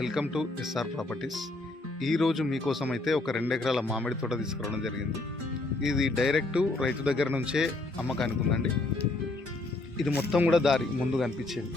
Welcome to SR properties. ఈరోజు మీకోసం అయితే ఒక 2 ఎకరాల మామిడి తోట తీసుకురావడం జరిగింది. ఇది డైరెక్ట్ రైతు దగ్గర నుంచే అమ్మకానికి ఉందండి. ఇది మొత్తం కూడా దారి ముందు కనిపించేది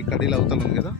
ఈ కడీలు అవతల ఉంది కదా,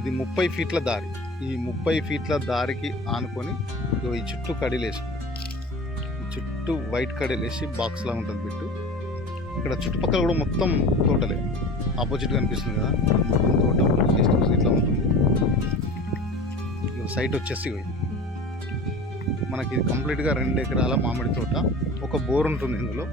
ఇది 30 ఫీట్ల దారి. ఈ 30 ఫీట్ల దారికి ఆనుకొని ఈ చుట్టూ కడీలు వేసి, ఈ చుట్టూ వైట్ కడీలు వేసి బాక్స్ లా ఉంటుంది బిట్టు. ఇక్కడ చుట్టుపక్కల కూడా మొత్తం తోటలే, ఆపోజిట్ కనిపిస్తుంది కదా, మొత్తం తోట ఇట్లా ఉంటుంది. సైట్ వచ్చేసి మనకి ఇది కంప్లీట్గా 2 ఎకరాల మామిడి తోట, ఒక బోర్ ఉంటుంది ఇందులో.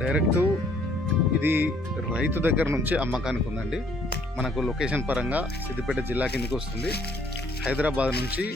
డైరెక్ట్ ఇది రైతు దగ్గర నుంచి అమ్మకానికి ఉందండి. మనకు లొకేషన్ పరంగా సిద్దిపేట జిల్లా కిందకి వస్తుంది. హైదరాబాద్ నుంచి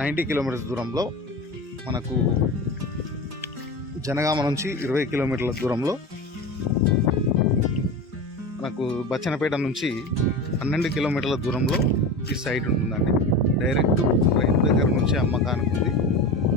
90 కిలోమీటర్స్ దూరంలో, మనకు జనగామ నుంచి 20 కిలోమీటర్ల దూరంలో, మనకు బచ్చనపేట నుంచి 12 కిలోమీటర్ల దూరంలో ఈ సైట్ ఉంటుందండి. డైరెక్ట్ రైతు దగ్గర నుంచి అమ్మకానికి ఉంది.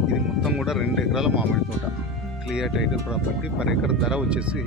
ఇది మొత్తం కూడా 2 ఎకరాల మామిడి తోట, clear title property. Per acre ధర వచ్చేసి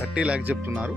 30 lakhs చెప్తున్నారు.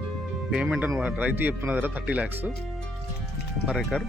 పేమెంట్ రైతు చెప్తున్న ధర 30 lakhs పర్ ఎకర్.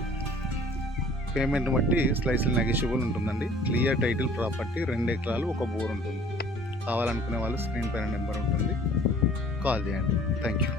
పేమెంట్ బట్టి స్లైస్లు నెగోషియబుల్ ఉంటుందండి. క్లియర్ టైటిల్ ప్రాపర్టీ, 2 ఎకరాలు, ఒక బోర్ ఉంటుంది. కావాలనుకునే వాళ్ళు స్క్రీన్ పైన నెంబర్ ఉంటుంది, కాల్ చేయండి. Thank you.